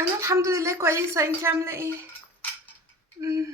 انا الحمد لله كويسه، انتي عامله ايه؟ مم.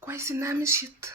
كويس انها مشيت.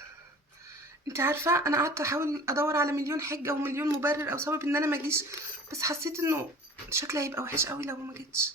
انتي عارفه انا قعدت احاول ادور على مليون حجه ومليون مبرر او سبب ان انا ما اجيش، بس حسيت انه شكلي هيبقى وحش قوي لو ما جيتش.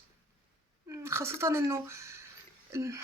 خاصه انه ان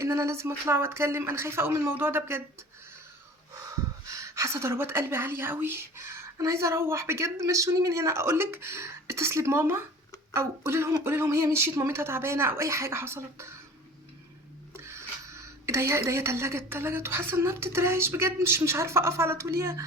إن انا لازم اطلع واتكلم. انا خايفه قوي من الموضوع ده بجد. حاسه ضربات قلبي عاليه قوي. انا عايزه اروح بجد، مشوني من هنا. اقولك اتصلي بماما او قولي لهم هي مشيت، مامتها تعبانه او اي حاجه حصلت. ايديا تلجت وحاسه انها بتترعش بجد، مش عارفه اقف على طول يا.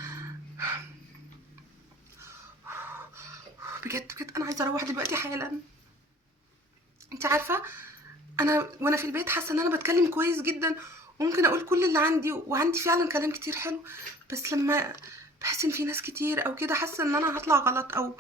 بجد انا عايزه اروح دلوقتي حالا. انت عارفه وانا في البيت حاسه ان انا بتكلم كويس جدا، وممكن اقول كل اللي عندي، وعندي فعلا كلام كتير حلو. بس لما بحس ان في ناس كتير او كده، حاسه ان انا هطلع غلط او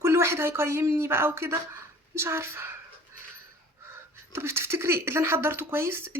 كل واحد هيقيمني بقى وكده. مش عارفه. طب تفتكري اللي انا حضرته كويس؟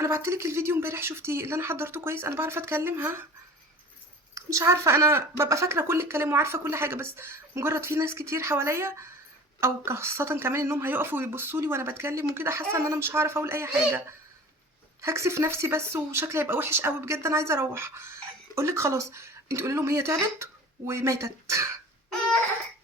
انا بعتلك الفيديو امبارح، شفتي اللي انا حضرته كويس؟ انا بعرف اتكلم ها؟ مش عارفه، انا ببقى فاكره كل الكلام وعارفه كل حاجه، بس مجرد في ناس كتير حواليا، او خاصه كمان انهم هيقفوا ويبصوا لي وانا بتكلم وكده، حاسه ان انا مش هعرف اقول اي حاجه. هكسف نفسي بس وشكلي هيبقى وحش قوي بجد. انا عايزه اروح. اقول لك خلاص، انت قولي لهم هي تعبت وماتت.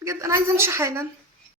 بجد انا عايزه امشي حالا.